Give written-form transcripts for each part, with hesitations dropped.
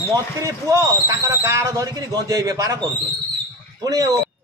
मंत्री पुओ तांकर कार धरिक गंजेई बेपार कर पुणी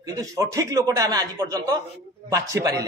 किंतु सठिक लोकटे आम आज पर्यंत बाछि पारे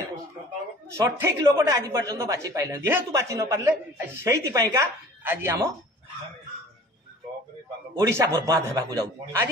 सठिक लोकटे आज पर्यंत बाछि पाइले जेहेतु बाछि न पारे से आज आम ओडिशा बर्बाद होगा जाऊ आज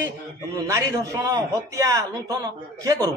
नारी धर्षण हत्या लुंठन किए करूँ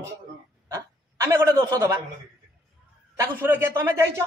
आम गोटे दोष दबा ताकू सुरक्षा तमें देच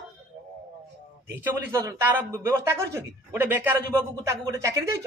तार व्यवस्था कर गोटे बेकार युवक को गोटे चाकरी देच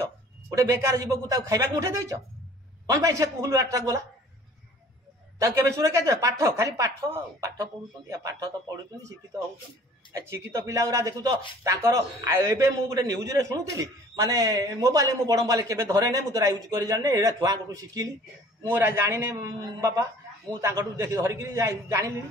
गोटे बेकार युवक को खाइबा मुठे देच कौन से कुल आठ गला के सुरक्षा दे पाठ खाली पाठ पाठ पढ़ुं पाठ तो पढ़ुं शिक्षित हो शिक्षित पिला गुरा देखु तो एवं मुझे गोटे न्यूज रे शुणुली माने मोबाइल मु बड़ मोबाइल के धरे नहीं मुझे यूज कर जाने ये छुआ को शिखिली मुझे जानी बापा मुझे देखी धरिकी जानी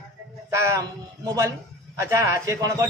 मोबाइल अच्छा सी कौन कर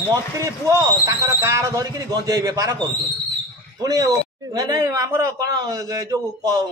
मंत्री पुओ तांकर कार धरिकी गंजेई बेपार कर आमर कौन जो कौन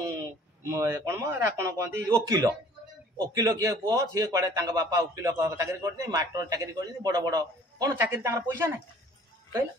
कौन कहते वकिल वकिल किए पुओ सी कड़े बापा वकिल चाकरी कर मास्टर चाकरी कर बड़ बड़ कौन चाकरी पैसा ना कहला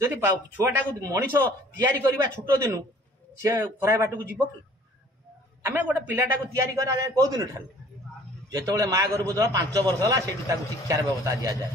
जदि छुआटा को मनीष तैयारी करवा छोट दिन सी खराब बाट को जीव कि आम गोटे पिलाटा को तैयारी करा जाए कौ दिन ठार जो माँ गर्भ जल 5 वर्ष है से शिक्षार व्यवस्था दि जाए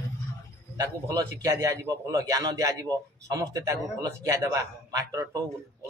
ताकू भल शिक्षा दिज्व भल ज्ञान दिज्व समस्ते भल शिक्षा देवा मास्टर ठू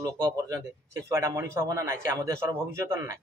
लोक पर्यंत से छुआटा मनीष हम ना सी आम देशर भविष्य ना ना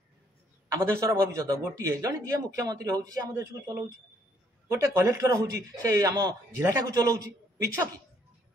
आम देशर भविष्य गोटे जन जी मुख्यमंत्री होची आम देश को चलाऊ गोटे कलेक्टर होची से आम जिलाटा को चलाऊ मिछ कि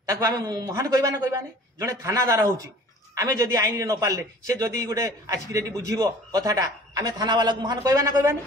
ताकू आम महान कहवा ना कहवा जड़े थानादार होची आम जदि आईन न पारे से जदि गोटे आसिक बुझीब कथाटा आम थाना वाला को महान कहवा ना कहवानी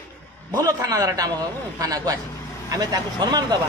भल थानादारटा आम थाना को आसी आम सम्मान दबा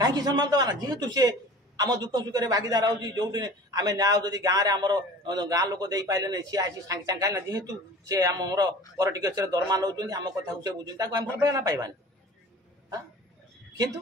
कहीं सम्मान दबा ना जेहेतु सी आम दुख सुख भागीदार होची जो दिन आम न्याय जदि गाँव आमर गाँ लोक दे पारे नहीं सी आसी सागे सागे कहीं जेहेतु सी आमर पर टिकेट दरमा नौ आम कथा को से बुझुन आम भल पाइबा ना पाइबानी किंतु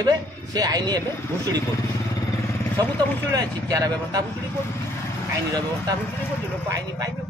एबे से आईन एबे भुसुड़ी पड़े सब तो भुसुड़ी शिक्षार व्यवस्था भुसुड़ी पड़े आईन व्यवस्था भुसुड़ी पड़े लोक आईन पाइबे